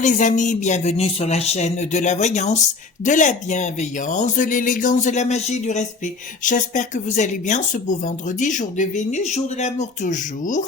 les amis, bienvenue sur la chaîne de la voyance, de la bienveillance, de l'élégance, de la magie, du respect. J'espère que vous allez bien ce beau vendredi, jour de Vénus, jour de l'amour toujours.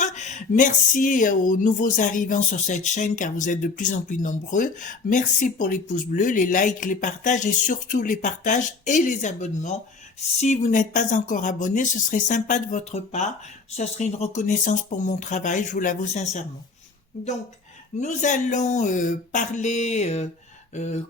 Merci aux nouveaux arrivants sur cette chaîne car vous êtes de plus en plus nombreux. Merci pour les pouces bleus, les likes, les partages et surtout les partages et les abonnements. Si vous n'êtes pas encore abonné, ce serait sympa de votre part. Ce serait une reconnaissance pour mon travail, je vous l'avoue sincèrement. Donc, nous allons parler,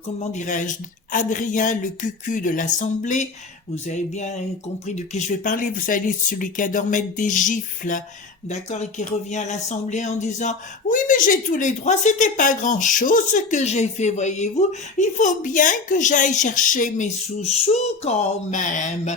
comment dirais-je, Adrien le cucu de l'Assemblée. Vous avez bien compris de qui je vais parler. Vous savez, celui qui adore mettre des gifles, d'accord, et qui revient à l'Assemblée en disant « Oui, mais j'ai tous les droits, c'était pas grand-chose ce que j'ai fait, voyez-vous. Il faut bien que j'aille chercher mes sous-sous quand même. »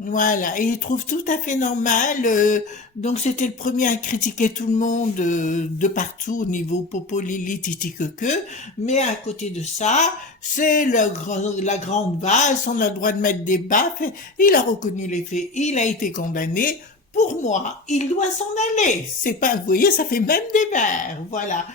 Voilà, et il trouve tout à fait normal. Donc c'était le premier à critiquer tout le monde de partout au niveau popo lili titi que. Mais à côté de ça, c'est la grande valse. On a le droit de mettre des baffes. Il a reconnu les faits. Il a été condamné. Pour moi, il doit s'en aller. C'est pas, vous voyez, ça fait même des vers. Voilà.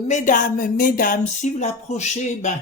Mesdames, si vous l'approchez, ben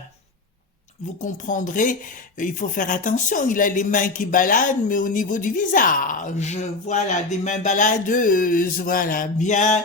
vous comprendrez, il faut faire attention, il a les mains qui baladent, mais au niveau du visage, voilà, des mains baladeuses, voilà, bien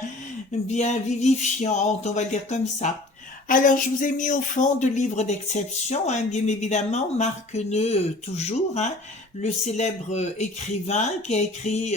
vivifiantes, on va dire comme ça. Alors, je vous ai mis au fond de livres d'exception, hein, bien évidemment, Marc Neu, toujours, hein, le célèbre écrivain qui a écrit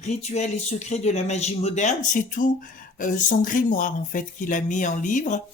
Rituels et secrets de la magie moderne, c'est tout son grimoire, en fait, qu'il a mis en livre.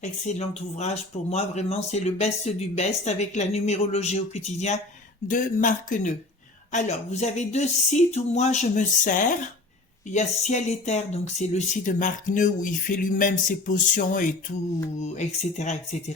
Excellent ouvrage pour moi, vraiment, c'est le best du best avec la numérologie au quotidien de Marc Neu. Alors, vous avez deux sites où moi je me sers. Il y a Ciel et Terre, donc c'est le site de Marc Neu où il fait lui-même ses potions et tout, etc., etc.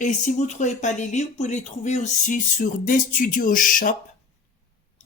Et si vous ne trouvez pas les livres, vous pouvez les trouver aussi sur des studios shop.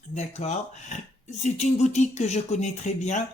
D'accord. C'est une boutique que je connais très bien.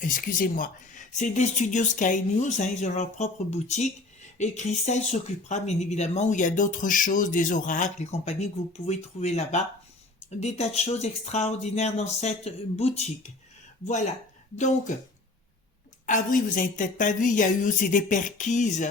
Excusez-moi. C'est des studios Sky News, hein, ils ont leur propre boutique. Et Christelle s'occupera, bien évidemment, où il y a d'autres choses, des oracles et compagnie que vous pouvez trouver là-bas. Des tas de choses extraordinaires dans cette boutique. Voilà. Donc, ah oui, vous avez peut-être pas vu, il y a eu aussi des perquises,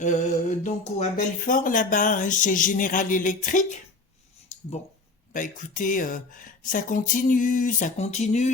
donc à Belfort, là-bas, hein, chez General Electric. Bon, bah écoutez, ça continue,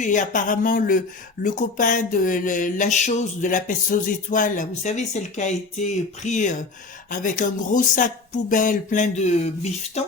et apparemment le copain de la chose de la peste aux étoiles, là, vous savez, celle qui a été pris avec un gros sac poubelle plein de bifetons,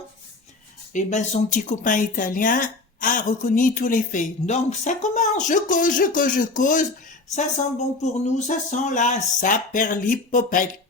et ben son petit copain italien a reconnu tous les faits. Donc ça commence, je cause, ça sent bon pour nous, ça sent la saperlipopette.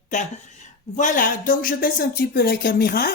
Voilà, donc je baisse un petit peu la caméra,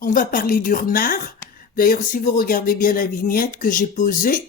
on va parler du renard. D'ailleurs, si vous regardez bien la vignette que j'ai posée,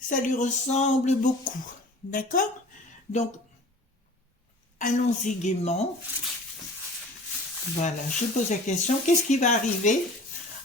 ça lui ressemble beaucoup. D'accord? Donc, allons-y gaiement. Voilà, je pose la question. Qu'est-ce qui va arriver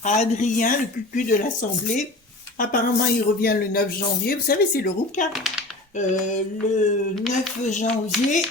à Adrien, le cucu de l'Assemblée? Apparemment, il revient le 9 janvier. Vous savez, c'est le rouquin. Le 9 janvier,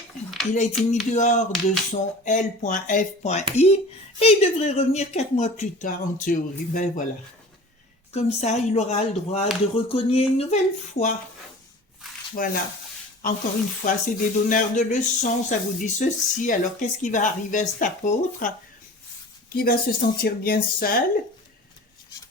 il a été mis dehors de son L.F.I et il devrait revenir 4 mois plus tard en théorie. Ben voilà. Comme ça, il aura le droit de recogner une nouvelle fois. Voilà. Encore une fois, c'est des donneurs de leçons, ça vous dit ceci. Alors, qu'est-ce qui va arriver à cet apôtre qui va se sentir bien seul?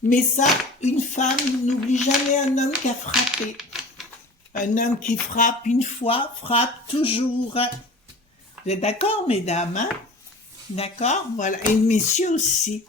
Mais ça, une femme n'oublie jamais un homme qui a frappé. Un homme qui frappe une fois, frappe toujours. Vous êtes d'accord, mesdames, hein? D'accord? Voilà. Et messieurs aussi.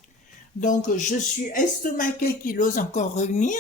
Donc, je suis estomaquée qu'il ose encore revenir.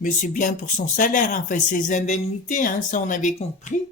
Mais c'est bien pour son salaire, hein, enfin, ses indemnités, hein, ça on avait compris.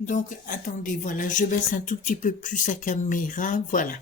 Donc, attendez, voilà, je baisse un tout petit peu plus la caméra, voilà.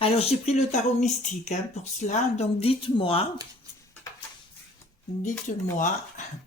Alors, j'ai pris le tarot mystique, hein, pour cela. Donc, dites-moi,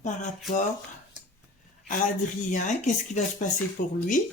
par rapport à Adrien, qu'est-ce qui va se passer pour lui?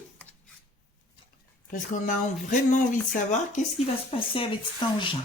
Parce qu'on a vraiment envie de savoir qu'est-ce qui va se passer avec cet engin.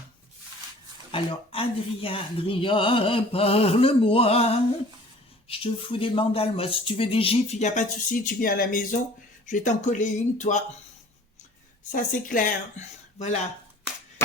Alors, Adrien, parle-moi. Je te fous des mandales, moi. Si tu veux des gifles, il n'y a pas de souci, tu viens à la maison, je vais t'en coller une, toi. Ça, c'est clair. Voilà.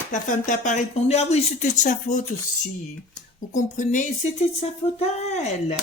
Ta femme t'a pas répondu. Ah oui, c'était de sa faute aussi. Vous comprenez? C'était de sa faute à elle.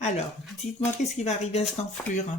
Alors, dites-moi qu'est-ce qui va arriver à cette enflure.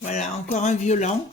Voilà, encore un violent.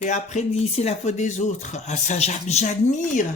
Et après, il dit, c'est la faute des autres. Ah, ça, j'admire.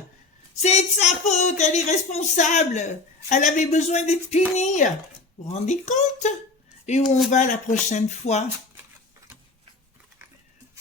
C'est de sa faute, elle est responsable. Elle avait besoin d'être punie. Vous vous rendez compte? Et où on va la prochaine fois?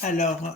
Alors,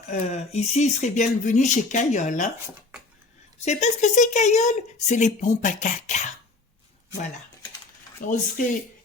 ici, il serait bienvenu chez Caillol. Hein. C'est parce que c'est Caillol, c'est les pompes à caca. Voilà.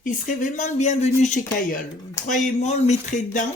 Il serait vraiment le bienvenu chez Caillol. Croyez-moi, on le mettrait dedans.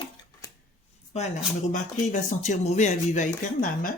Voilà, mais remarquez, il va sentir mauvais à viva aeternam. Hein.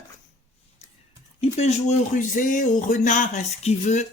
Il peut jouer au rusé, au renard, à ce qu'il veut.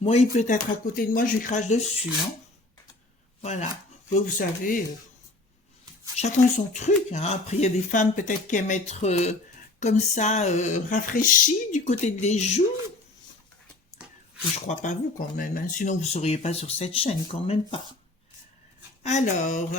Moi, il peut être à côté de moi, je lui crache dessus. Hein. Voilà. Vous savez, chacun son truc. Hein. Après, il y a des femmes peut-être qui aiment être comme ça, rafraîchies du côté des joues. Je crois pas vous quand même, hein. Sinon vous ne seriez pas sur cette chaîne, quand même pas. Alors,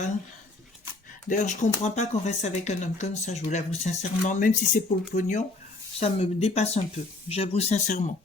d'ailleurs je comprends pas qu'on reste avec un homme comme ça, je vous l'avoue sincèrement, même si c'est pour le pognon, ça me dépasse un peu, j'avoue sincèrement.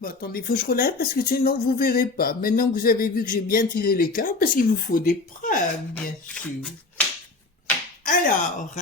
Bon, attendez, il faut que je relève parce que sinon vous verrez pas. Maintenant que vous avez vu que j'ai bien tiré les cartes, parce qu'il vous faut des preuves, bien sûr. Alors,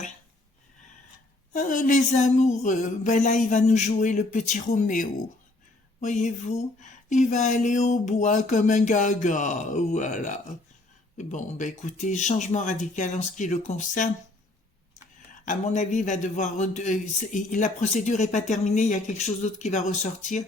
les amoureux, ben là il va nous jouer le petit Roméo. Voyez-vous, il va aller au bois comme un gaga, voilà. Bon, ben écoutez, changement radical en ce qui le concerne. À mon avis, il va devoir... la procédure n'est pas terminée, il y a quelque chose d'autre qui va ressortir,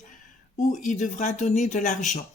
où il devra donner de l'argent.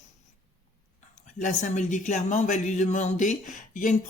Là, ça me le dit clairement, on va lui demander... Il y a une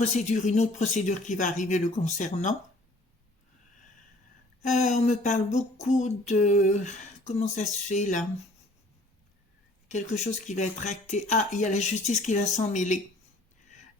autre procédure qui va arriver le concernant. On me parle beaucoup de... Comment ça se fait, là ? Quelque chose qui va être acté. Ah, il y a la justice qui va s'en mêler.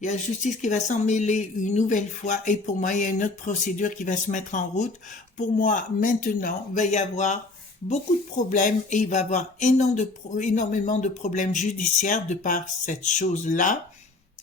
Il y a la justice qui va s'en mêler une nouvelle fois. Et pour moi, il y a une autre procédure qui va se mettre en route. Pour moi, maintenant, il va y avoir beaucoup de problèmes et il va y avoir énormément de problèmes judiciaires de par cette chose-là.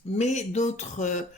Mais d'autres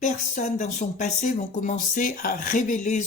personnes dans son passé vont commencer à révéler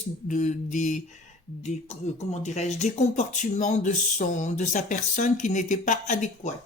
comment dirais-je, des comportements de sa personne qui n'étaient pas adéquats.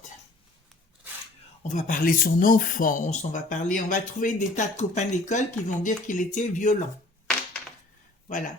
On va parler de son enfance, on va trouver des tas de copains d'école qui vont dire qu'il était violent. Voilà.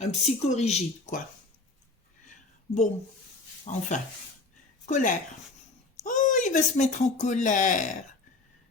Un psychorigide, quoi. Bon, enfin. Colère. Oh, il va se mettre en colère.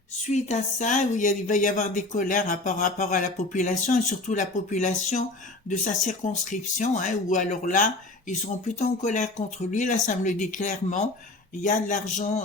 Suite à ça, il va y avoir des colères par rapport à la population et surtout la population de sa circonscription, hein, où alors là, ils seront plutôt en colère contre lui. Là, ça me le dit clairement. Il y a de l'argent...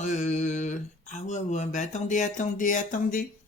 Ah ouais, ben attendez.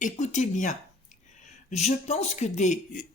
Écoutez bien. Je pense que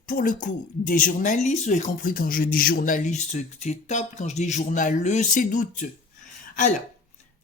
pour le coup, des journalistes, vous avez compris quand je dis journaliste, c'est top. Quand je dis journaleux, c'est douteux. Alors,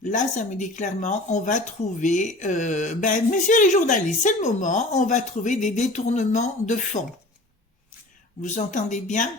là, ça me dit clairement, on va trouver, messieurs les journalistes, c'est le moment, on va trouver des détournements de fonds. Vous entendez bien?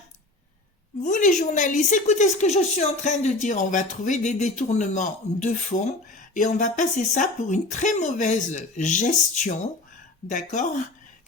Vous les journalistes, écoutez ce que je suis en train de dire, on va trouver des détournements de fonds et on va passer ça pour une très mauvaise gestion, d'accord?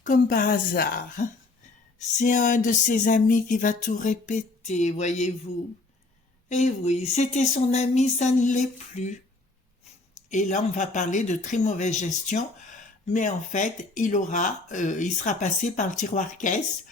Comme par hasard. C'est un de ses amis qui va tout répéter, voyez-vous. Et oui, c'était son ami, ça ne l'est plus. Et là, on va parler de très mauvaise gestion, mais en fait, il sera passé par le tiroir caisse,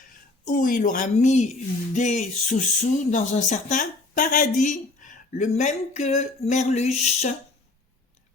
où il aura mis des sous-sous dans un certain paradis, le même que Merluche,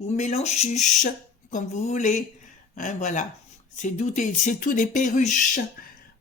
ou Mélanchuche, comme vous voulez. Hein, voilà, c'est tout des perruches.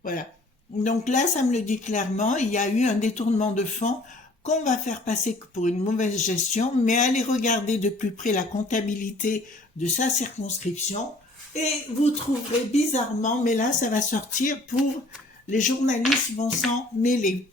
Voilà. Donc là, ça me le dit clairement, il y a eu un détournement de fonds qu'on va faire passer pour une mauvaise gestion, mais allez regarder de plus près la comptabilité de sa circonscription et vous trouverez bizarrement, mais là ça va sortir pour les journalistes vont s'en mêler.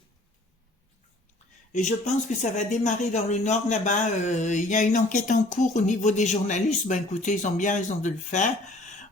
Et je pense que ça va démarrer dans le Nord, là-bas, il y a une enquête en cours au niveau des journalistes, ben écoutez, ils ont bien raison de le faire.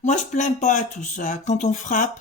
Moi je plains pas à tout ça, quand on frappe,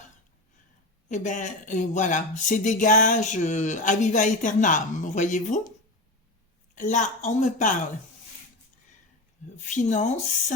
eh ben voilà, c'est des gages à viva aeternam, voyez-vous. Là, on me parle finance,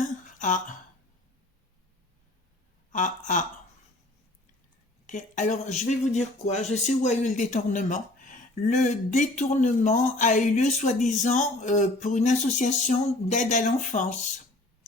Okay. Alors, je vais vous dire quoi, je sais où a eu le détournement. Le détournement a eu lieu, soi-disant, pour une association d'aide à l'enfance.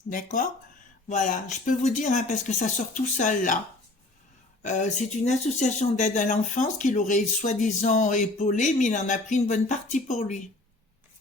D'accord? Voilà, je peux vous dire, hein, parce que ça sort tout seul là. C'est une association d'aide à l'enfance qu'il aurait soi-disant épaulé, mais il en a pris une bonne partie pour lui.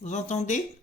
Vous entendez?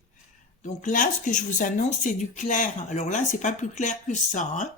Donc là, ce que je vous annonce, c'est du clair. Alors là, c'est pas plus clair que ça, hein.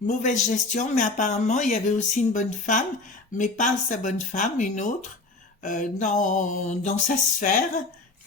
Mauvaise gestion, mais apparemment, il y avait aussi une bonne femme, mais pas sa bonne femme, une autre, dans sa sphère,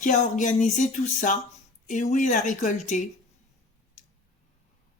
qui a organisé tout ça. Et où il a récolté.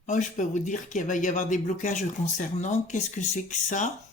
Oh, je peux vous dire qu'il va y avoir des blocages concernant. Qu'est-ce que c'est que ça?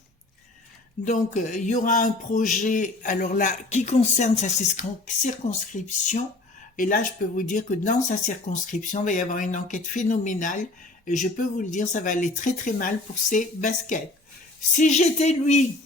Donc, il y aura un projet, alors là, qui concerne sa circonscription. Et là, je peux vous dire que dans sa circonscription, il va y avoir une enquête phénoménale. Et je peux vous le dire, ça va aller très très mal pour ses baskets. Si j'étais lui,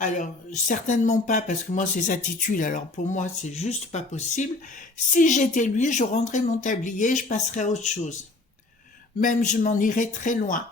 alors certainement pas, parce que moi, ses attitudes, alors pour moi, c'est juste pas possible. Si j'étais lui, je rendrais mon tablier, je passerais à autre chose. Même je m'en irais très loin.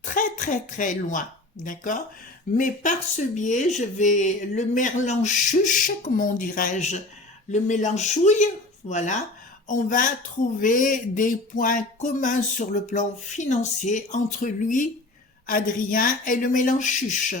Très très très loin. D'accord? Mais par ce biais, je vais le merlanchuche, comment dirais-je, le mélanchouille, voilà, on va trouver des points communs sur le plan financier entre lui, Adrien, et le mélanchuche.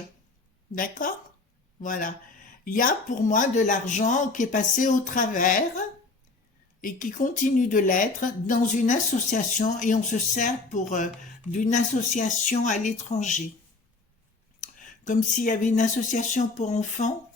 D'accord? Voilà. Il y a pour moi de l'argent qui est passé au travers et qui continue de l'être dans une association et on se sert pour d'une association à l'étranger. Comme s'il y avait une association pour enfants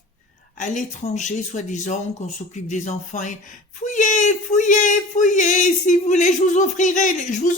à l'étranger, soi-disant, qu'on s'occupe des enfants et fouillez, fouillez, fouillez, si vous voulez, je vous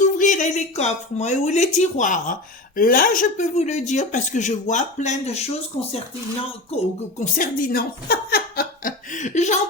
ouvrirai les coffres, moi, ou les tiroirs. Là, je peux vous le dire parce que je vois plein de choses concernant. J'en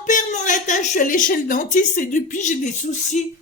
perds mon latin, je suis allée chez le dentiste et depuis j'ai des soucis.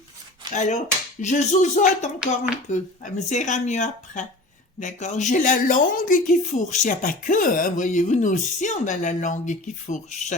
Alors, je zouzote encore un peu, mais ça ira mieux après. D'accord. J'ai la langue qui fourche. Il n'y a pas que, hein, voyez-vous, nous aussi, on a la langue qui fourche.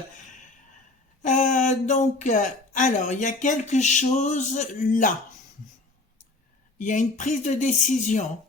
Alors, il y a quelque chose là. Il y a une prise de décision.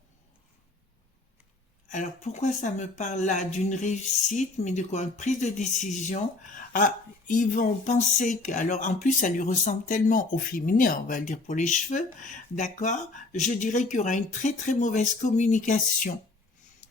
Alors, pourquoi ça me parle là d'une réussite, mais de quoi? Une prise de décision. Ah, ils vont penser que, alors, en plus, ça lui ressemble tellement au féminin, on va le dire pour les cheveux, d'accord? Je dirais qu'il y aura une très très mauvaise communication.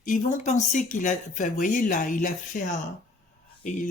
Ils vont penser qu'il a, enfin, vous voyez, là, il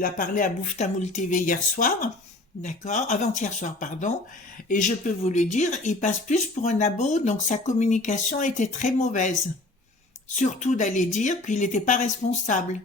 a parlé à Bouftamoul TV hier soir, d'accord? Avant-hier soir, pardon. Et je peux vous le dire, il passe plus pour un abo, donc sa communication était très mauvaise. Surtout d'aller dire qu'il n'était pas responsable.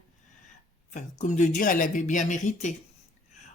Enfin, comme de dire, elle avait bien mérité.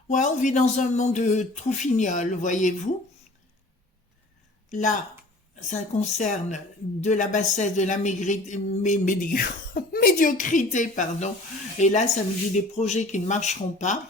Ouais, on vit dans un monde troufignol, voyez-vous. Là, ça concerne de la bassesse, de la médiocrité, pardon. Et là, ça me dit des projets qui ne marcheront pas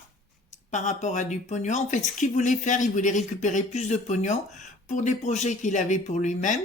par rapport à du pognon. En fait, ce qu'il voulait faire, il voulait récupérer plus de pognon pour des projets qu'il avait pour lui-même.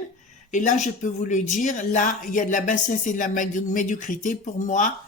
Et là, je peux vous le dire, là, il y a de la bassesse et de la médiocrité pour moi.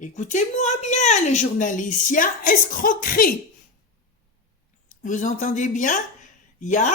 Écoutez-moi bien, les journalistes, il y a escroquerie. Vous entendez bien? Il y a,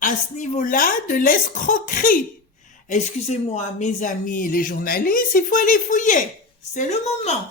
à ce niveau-là, de l'escroquerie. Excusez-moi, mes amis, les journalistes, il faut aller fouiller. C'est le moment.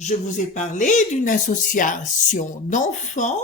Je vous ai parlé d'une association d'enfants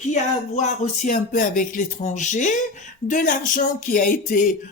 qui a à voir aussi un peu avec l'étranger, de l'argent qui a été,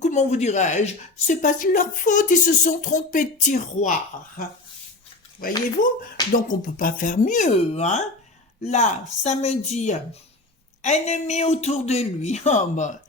comment vous dirais-je, c'est pas de leur faute, ils se sont trompés de tiroir. Voyez-vous? Donc on peut pas faire mieux, hein. Là, ça me dit ennemis autour de lui, oh, bah,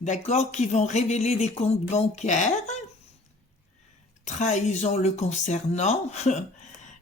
d'accord, qui vont révéler des comptes bancaires, trahison le concernant.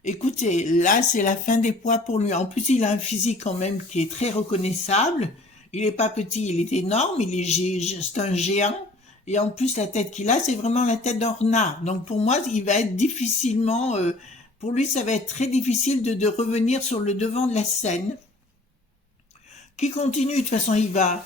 Écoutez, là, c'est la fin des poids pour lui. En plus, il a un physique quand même qui est très reconnaissable. Il est pas petit, il est énorme, c'est un géant. Et en plus, la tête qu'il a, c'est vraiment la tête d'un renard. Donc pour moi, il va être difficilement, pour lui, ça va être très difficile de revenir sur le devant de la scène. Qui continue, de toute façon, il va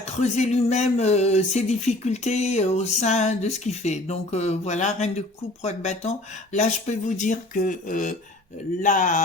creuser lui-même ses difficultés au sein de ce qu'il fait. Donc voilà, reine de coupe, roi de bâton. Là, je peux vous dire que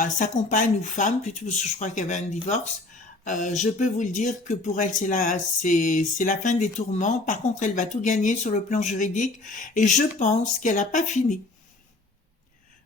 sa compagne ou femme, plutôt parce que je crois qu'il y avait un divorce, je peux vous le dire que pour elle, c'est la fin des tourments. Par contre, elle va tout gagner sur le plan juridique et je pense qu'elle n'a pas fini.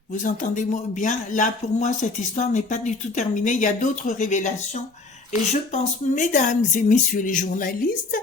Vous entendez bien? Là, pour moi, cette histoire n'est pas du tout terminée. Il y a d'autres révélations. Et je pense, mesdames et messieurs les journalistes,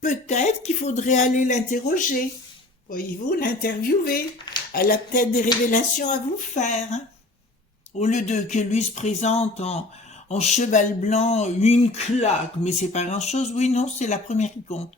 Peut-être qu'il faudrait aller l'interroger, voyez-vous, l'interviewer. Elle a peut-être des révélations à vous faire, hein. Au lieu de que lui se présente en cheval blanc, une claque, mais c'est pas grand-chose. Oui, non, c'est la première qui compte.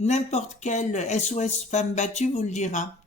N'importe quelle SOS femme battue vous le dira.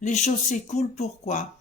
Les choses s'écoulent, pourquoi?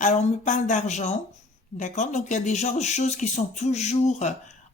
Alors, on me parle d'argent, d'accord? Donc, il y a des genres de choses qui sont toujours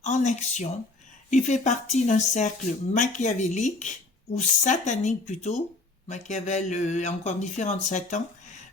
en action. Il fait partie d'un cercle machiavélique, ou satanique plutôt. Machiavel est encore différent de Satan,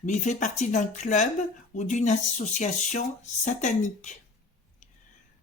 mais il fait partie d'un club ou d'une association satanique.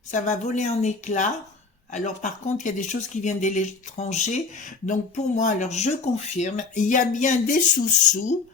Ça va voler en éclats. Alors par contre, il y a des choses qui viennent de l'étranger. Donc pour moi, alors je confirme, il y a bien des sous-sous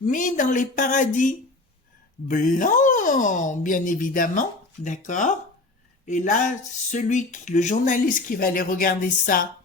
mis dans les paradis blancs, bien évidemment, d'accord? Et là, le journaliste qui va aller regarder ça,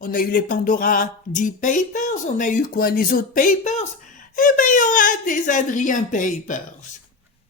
on a eu les Pandora Papers, on a eu quoi, les autres papers? Eh ben, il y aura des Adrien Papers.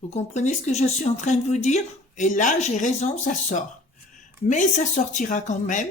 Vous comprenez ce que je suis en train de vous dire? Et là, j'ai raison, ça sort. Mais ça sortira quand même.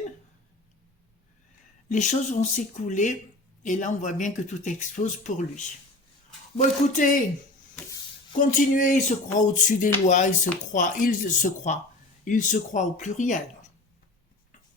Les choses vont s'écouler. Et là, on voit bien que tout explose pour lui. Bon, écoutez, continuez, il se croit au-dessus des lois, il se croit au pluriel.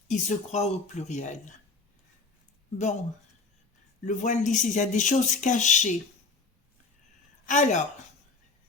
Il se croit au pluriel. Bon, le voile dit il y a des choses cachées. Alors,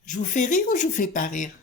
je vous fais rire ou je vous fais pas rire?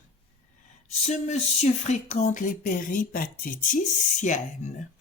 Ce monsieur fréquente les péripatéticiennes.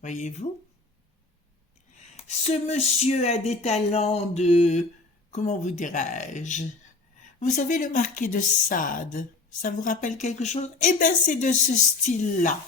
Voyez-vous? Ce monsieur a des talents de... Comment vous dirais-je? Vous savez, le marquis de Sade, ça vous rappelle quelque chose? Eh bien, c'est de ce style-là.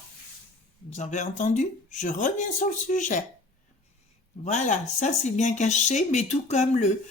Vous avez entendu? Je reviens sur le sujet. Voilà, ça c'est bien caché, mais tout comme le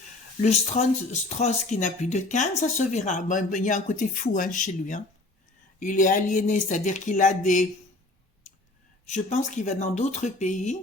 Strauss qui n'a plus de canne, ça se verra. Bon, il y a un côté fou hein, chez lui. Hein. Il est aliéné, c'est-à-dire qu'il a des... Je pense qu'il va dans d'autres pays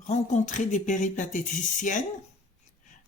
rencontrer des péripatéticiennes,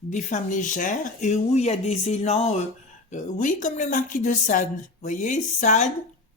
des femmes légères, et où il y a des élans, oui, comme le marquis de Sade. Vous voyez, Sade,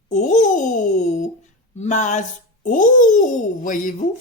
oh, Maz, oh, voyez-vous?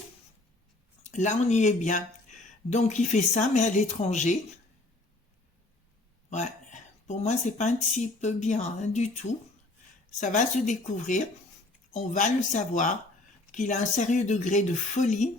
Là, on y est bien. Donc, il fait ça, mais à l'étranger. Ouais. Pour moi, c'est pas un type bien hein, du tout. Ça va se découvrir. On va le savoir qu'il a un sérieux degré de folie.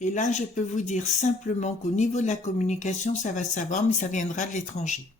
Et là, je peux vous dire simplement qu'au niveau de la communication, ça va savoir, mais ça viendra de l'étranger.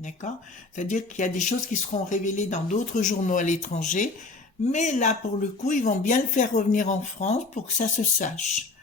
D'accord? C'est-à-dire qu'il y a des choses qui seront révélées dans d'autres journaux à l'étranger, mais là, pour le coup, ils vont bien le faire revenir en France pour que ça se sache.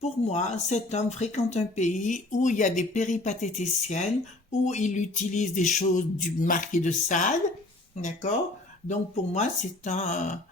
Pour moi, cet homme fréquente un pays où il y a des péripatéticiennes, où il utilise des choses du marquis de Sade, d'accord? Donc pour moi, c'est un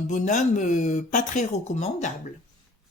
bonhomme pas très recommandable.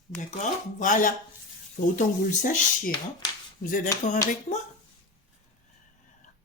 D'accord? Voilà. Autant que vous le sachiez. Hein. Vous êtes d'accord avec moi?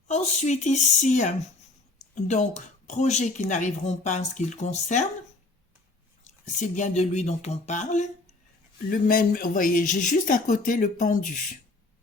Ensuite, ici, donc, projets qui n'arriveront pas en ce qui le concerne. C'est bien de lui dont on parle. Le même, vous voyez, j'ai juste à côté le pendu.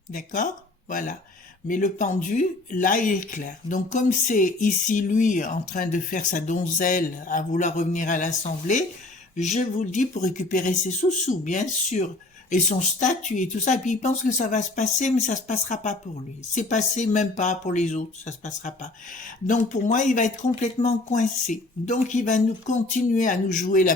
D'accord? Voilà. Mais le pendu, là, il est clair. Donc, comme c'est ici, lui, en train de faire sa donzelle à vouloir revenir à l'Assemblée, je vous le dis pour récupérer ses sous-sous, bien sûr. Et son statut et tout ça. Et puis, il pense que ça va se passer, mais ça se passera pas pour lui. C'est passé même pas pour les autres. Ça se passera pas. Donc, pour moi, il va être complètement coincé. Donc, il va nous continuer à nous jouer la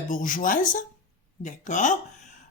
bourgeoise. D'accord?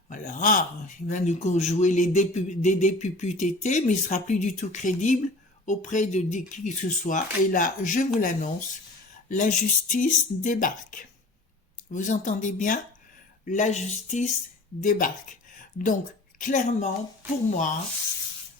Voilà, il va nous jouer des députés, mais il sera plus du tout crédible auprès de qui que ce soit. Et là, je vous l'annonce, la justice débarque. Vous entendez bien? La justice débarque. Donc, clairement, pour moi,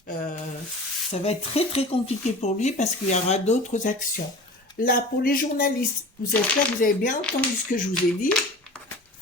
ça va être très très compliqué pour lui parce qu'il y aura d'autres actions. Là, pour les journalistes, j'espère que vous avez bien entendu ce que je vous ai dit.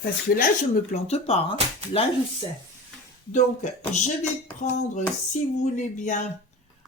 Parce que là, je ne me plante pas. Hein. Là, je sais. Donc, je vais prendre, si vous voulez bien,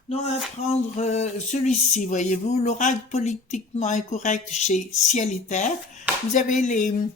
non, on va prendre celui-ci, voyez-vous, l'oracle politiquement incorrect chez Ciel et Terre. Vous avez les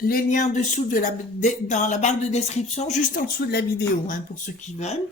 liens en dessous dans la barre de description, juste en dessous de la vidéo, hein, pour ceux qui veulent.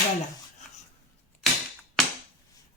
Voilà.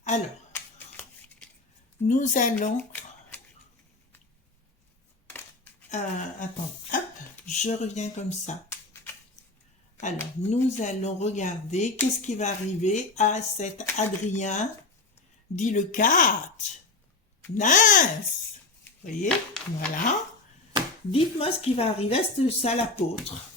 Alors, nous allons... Attends, hop, je reviens comme ça. Alors, nous allons regarder qu'est-ce qui va arriver à cet Adrien. Dit le 4. Nice. Vous voyez, voilà. Dites-moi ce qui va arriver à ce sale apôtre.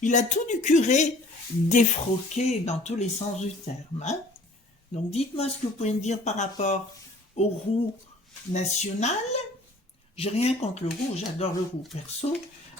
Il a tout du curé défroqué dans tous les sens du terme. Hein. Donc, dites-moi ce que vous pouvez me dire par rapport au roux national. J'ai rien contre le roux, j'adore le roux perso.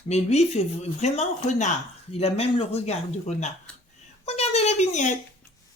Mais lui, il fait vraiment renard. Il a même le regard du renard. Regardez la vignette.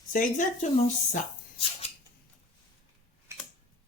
C'est exactement ça.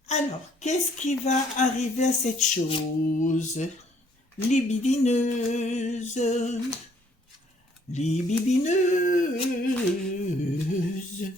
Alors, qu'est-ce qui va arriver à cette chose libidineuse? Libidineuse.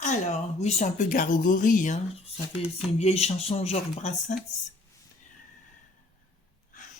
Alors, oui, c'est un peu Garogori, hein. C'est une vieille chanson Georges Brassens.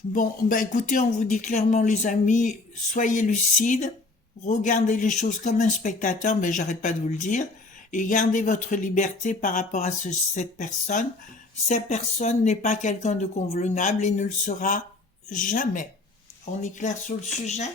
Bon, ben écoutez, on vous dit clairement, les amis, soyez lucides, regardez les choses comme un spectateur, mais j'arrête pas de vous le dire, et gardez votre liberté par rapport à cette personne. Cette personne n'est pas quelqu'un de convenable et ne le sera jamais. On est clair sur le sujet?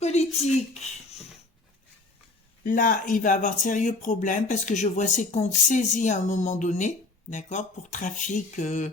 Politique. Là, il va avoir de sérieux problèmes parce que je vois ses comptes saisis à un moment donné, d'accord, pour trafic. Il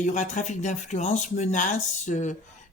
y aura trafic d'influence, menaces,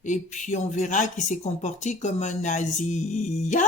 et puis on verra qu'il s'est comporté comme un nasillard,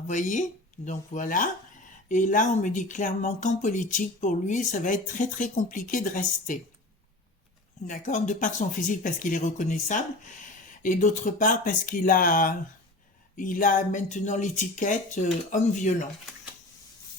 vous voyez? Donc voilà. Et là, on me dit clairement qu'en politique, pour lui, ça va être très très compliqué de rester. D'accord? De par son physique, parce qu'il est reconnaissable, et d'autre part, parce qu'il a maintenant l'étiquette homme violent.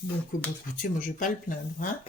Donc, bon, écoutez, moi, je vais pas le plaindre, hein.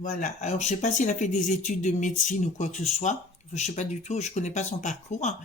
Voilà. Alors, je sais pas s'il a fait des études de médecine ou quoi que ce soit. Je sais pas du tout, je connais pas son parcours. Hein.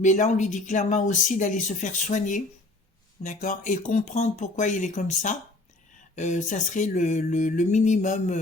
Mais là, on lui dit clairement aussi d'aller se faire soigner, d'accord, et comprendre pourquoi il est comme ça. Ça serait le minimum,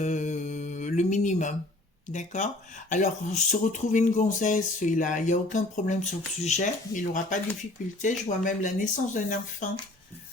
d'accord. Alors, se retrouver une gonzesse, il y a aucun problème sur le sujet, il n'aura pas de difficulté. Je vois même la naissance d'un enfant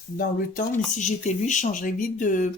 dans le temps, mais si j'étais lui, je changerais vite de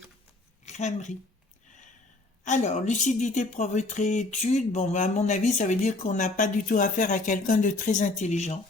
crèmerie. Alors, lucidité, preuve, étude, bon, à mon avis, ça veut dire qu'on n'a pas du tout affaire à quelqu'un de très intelligent.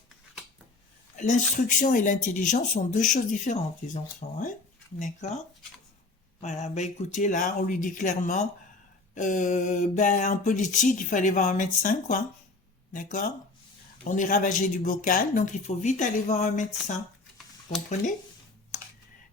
L'instruction et l'intelligence sont deux choses différentes, les enfants, hein, d'accord. Voilà, ben écoutez, là, on lui dit clairement, en politique, il fallait voir un médecin, quoi, d'accord. On est ravagé du bocal, donc il faut vite aller voir un médecin, vous comprenez.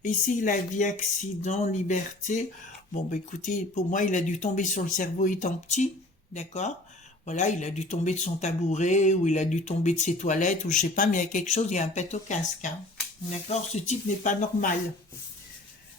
Ici, la vie, accident, liberté. Bon, bah écoutez, pour moi, il a dû tomber sur le cerveau étant petit, d'accord? Voilà, il a dû tomber de son tabouret, ou il a dû tomber de ses toilettes, ou je sais pas, mais il y a quelque chose, il y a un pet au casque, hein. D'accord? Ce type n'est pas normal.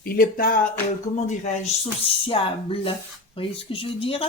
Il n'est pas, comment dirais-je, sociable. Vous voyez ce que je veux dire?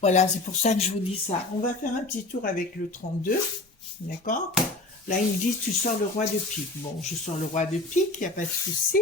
Voilà, c'est pour ça que je vous dis ça. On va faire un petit tour avec le 32, d'accord? Là, ils me disent, tu sors le roi de pique. Bon, je sors le roi de pique, il n'y a pas de souci.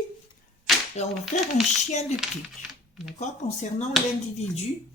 Et on va faire un chien de pique. D'accord? Concernant l'individu.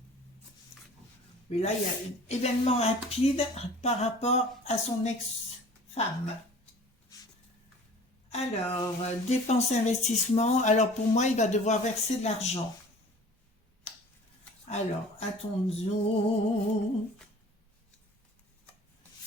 Mais là, il y a un événement rapide par rapport à son ex-femme. Alors, dépenses, investissement. Alors, pour moi, il va devoir verser de l'argent. Alors, attention.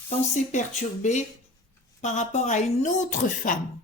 Pensée perturbée par rapport à une autre femme.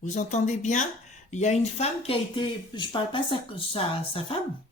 Vous entendez bien? Il y a une femme qui a été, je parle pas sa femme,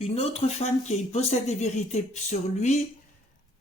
une autre femme qui possède des vérités sur lui,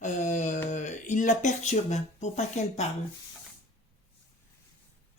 il la perturbe pour pas qu'elle parle.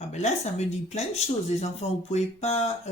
Ah ben là, ça me dit plein de choses, les enfants, vous pouvez pas...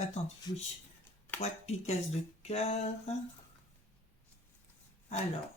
attendez, oui. Roi de pique, as de cœur. Alors.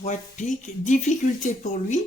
Roi de pique, difficulté pour lui.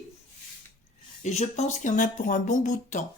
Et je pense qu'il y en a pour un bon bout de temps.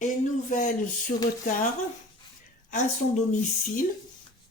Et nouvelle sur retard à son domicile.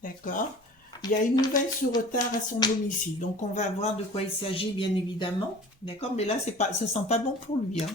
D'accord? Il y a une nouvelle sur retard à son domicile. Donc, on va voir de quoi il s'agit, bien évidemment. D'accord? Mais là, ça sent pas bon pour lui. Hein.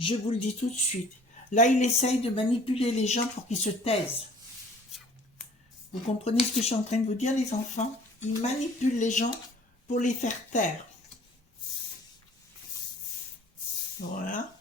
Je vous le dis tout de suite. Là, il essaye de manipuler les gens pour qu'ils se taisent. Vous comprenez ce que je suis en train de vous dire, les enfants? Il manipule les gens pour les faire taire. Voilà.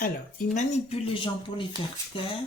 Alors, il manipule les gens pour les faire taire.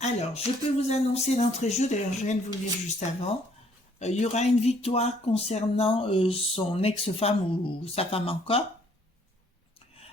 Alors, je peux vous annoncer d'entrée de jeu, d'ailleurs je viens de vous le dire juste avant, il y aura une victoire concernant son ex-femme ou sa femme encore.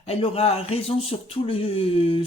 Elle aura raison sur tout le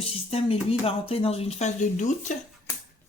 système, mais lui va rentrer dans une phase de doute.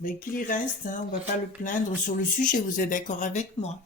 Mais qu'il y reste, hein, on ne va pas le plaindre sur le sujet, vous êtes d'accord avec moi.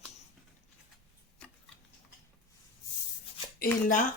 Et là,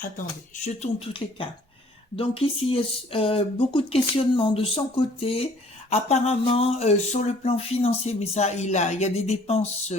attendez, je tourne toutes les cartes. Donc ici, il y a beaucoup de questionnements de son côté. Apparemment, sur le plan financier, mais ça, il y a des dépenses,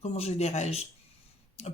comment je dirais-je.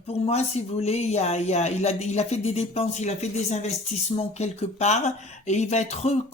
Pour moi, si vous voulez, il a fait des dépenses, il a fait des investissements quelque part, et il va être,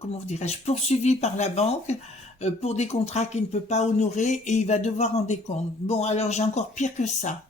comment vous dirais-je, poursuivi par la banque pour des contrats qu'il ne peut pas honorer, et il va devoir rendre des comptes. Bon, alors j'ai encore pire que ça.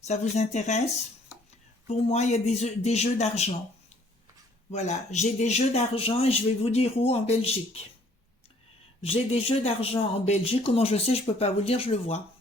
Ça vous intéresse? Pour moi, il y a des jeux d'argent. Voilà, j'ai des jeux d'argent et je vais vous dire où, en Belgique. J'ai des jeux d'argent en Belgique, comment je sais, je ne peux pas vous le dire, je le vois.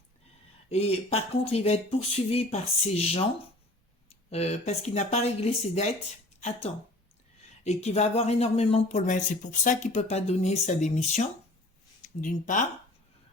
Et par contre, il va être poursuivi par ces gens parce qu'il n'a pas réglé ses dettes à temps. Et qu'il va avoir énormément de problèmes. C'est pour ça qu'il ne peut pas donner sa démission, d'une part.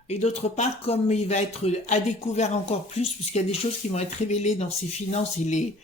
Et d'autre part, comme il va être à découvert encore plus, puisqu'il y a des choses qui vont être révélées dans ses finances et les,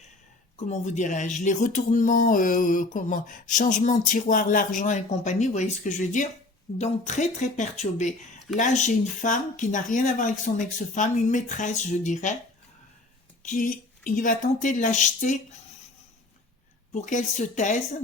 comment vous dirais-je, les retournements, changement de tiroir, l'argent et compagnie, vous voyez ce que je veux dire? Donc très très perturbé. Là, j'ai une femme qui n'a rien à voir avec son ex-femme, une maîtresse, je dirais, il va tenter de l'acheter pour qu'elle se taise,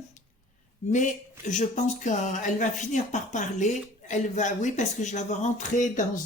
mais je pense qu'elle va finir par parler. Elle va, oui, parce que je la vois rentrer dans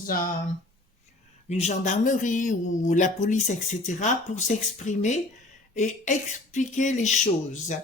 une gendarmerie ou la police, etc., pour s'exprimer et expliquer les choses.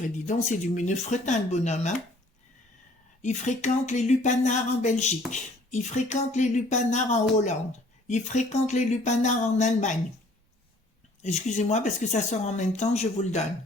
Mais dis donc, c'est du meneu-fretin, le bonhomme, hein. Il fréquente les lupanards en Belgique. Il fréquente les lupanards en Hollande. Il fréquente les lupanards en Allemagne. Excusez-moi, parce que ça sort en même temps, je vous le donne.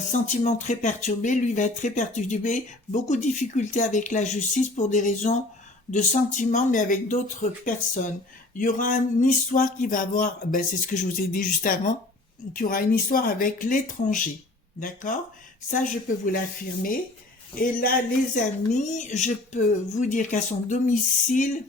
Sentiment très perturbé, lui va être très perturbé, beaucoup de difficultés avec la justice pour des raisons de sentiments, mais avec d'autres personnes. Il y aura une histoire qui va avoir, ben c'est ce que je vous ai dit juste avant, qu'il y aura une histoire avec l'étranger, d'accord? Ça, je peux vous l'affirmer. Et là, les amis, je peux vous dire qu'à son domicile,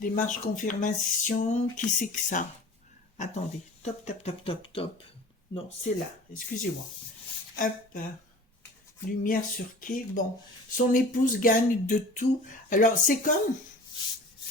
démarche confirmation, qui c'est que ça? Attendez, top, top, top, top, top. Non, c'est là, excusez-moi. Hop, lumière sur qui? Bon, son épouse gagne de tout. Alors, c'est comme,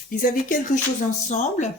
ils avaient quelque chose ensemble.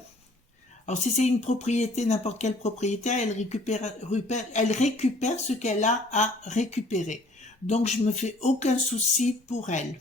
Alors, si c'est une propriété, n'importe quelle propriété, elle récupère ce qu'elle a à récupérer. Donc, je me fais aucun souci pour elle.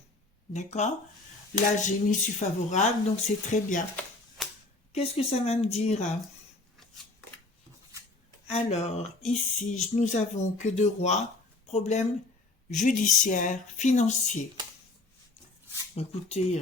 D'accord? Là, j'ai une issue favorable, donc c'est très bien. Qu'est-ce que ça va me dire? Alors, ici, nous avons que de rois, problème judiciaire, financier. Écoutez,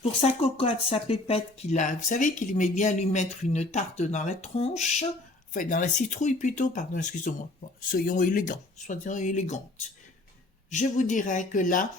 pour sa cocotte, sa pépette qu'il a, vous savez qu'il aimait bien lui mettre une tarte dans la tronche, enfin dans la citrouille plutôt, pardon, excusez-moi, bon, soyons élégants, soyons élégantes. Je vous dirais que là,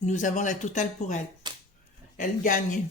nous avons la totale pour elle. Elle gagne.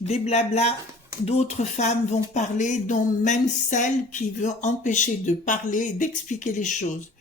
Des blablas, d'autres femmes vont parler, dont même celle qui veut empêcher de parler, d'expliquer les choses.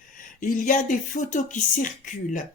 Il y a des photos qui circulent.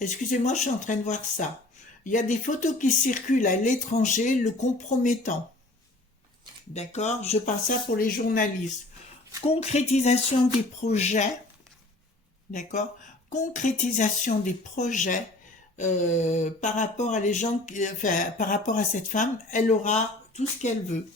Excusez-moi, je suis en train de voir ça. Il y a des photos qui circulent à l'étranger, le compromettant. D'accord? Je parle ça pour les journalistes. Concrétisation des projets. D'accord? Concrétisation des projets par rapport à les gens, enfin, par rapport à cette femme, elle aura tout ce qu'elle veut.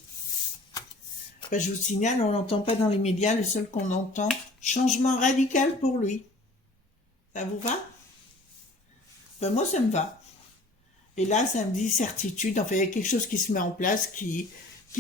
Ben, je vous signale, on l'entend pas dans les médias, le seul qu'on entend, changement radical pour lui. Ça vous va? Ben, moi, ça me va. Et là, ça me dit certitude, enfin, il y a quelque chose qui se met en place, qui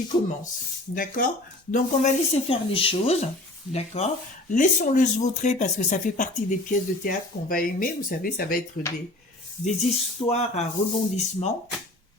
commence. D'accord? Donc, on va laisser faire les choses. D'accord? Laissons-le se vautrer parce que ça fait partie des pièces de théâtre qu'on va aimer. Vous savez, ça va être des histoires à rebondissement.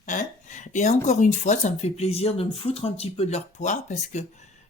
Hein? Et encore une fois, ça me fait plaisir de me foutre un petit peu de leur poids parce que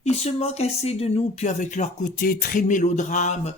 ils se moquent assez de nous, puis avec leur côté très mélodrame,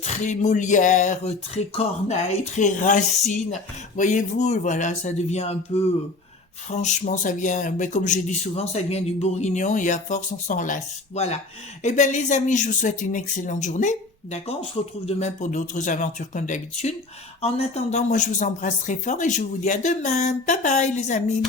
très Molière, très Corneille, très Racine. Voyez-vous, voilà, ça devient un peu Franchement, ça vient, mais comme j'ai dit souvent, ça vient du bourguignon et à force, on s'en lasse. Voilà. Eh ben, les amis, je vous souhaite une excellente journée. D'accord? On se retrouve demain pour d'autres aventures comme d'habitude. En attendant, moi, je vous embrasse très fort et je vous dis à demain. Bye bye, les amis.